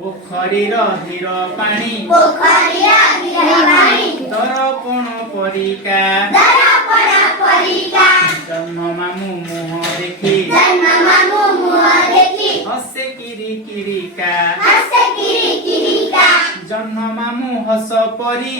पोखरीर धीर पानी दर्पण परिका जन्म मामु मुह देखी हसे किरी किरिका जन्म मामु हस परी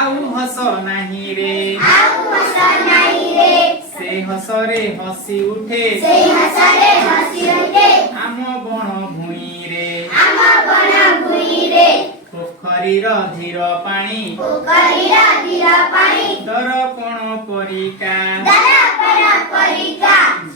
आउ हस नाही रे से हसरे हसी उठे आम बण भुई रे पोखरीर धीर पानी दर्पण परिका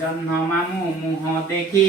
जन्म मामु मुह देखी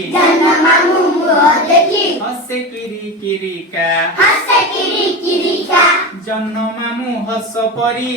हसे किरी किरिका जन्म मामु हस परी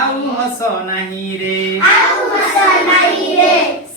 आउ हस नाही रे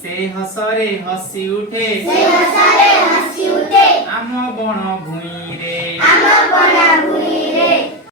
से हसरे हसी उठे आम बण भुई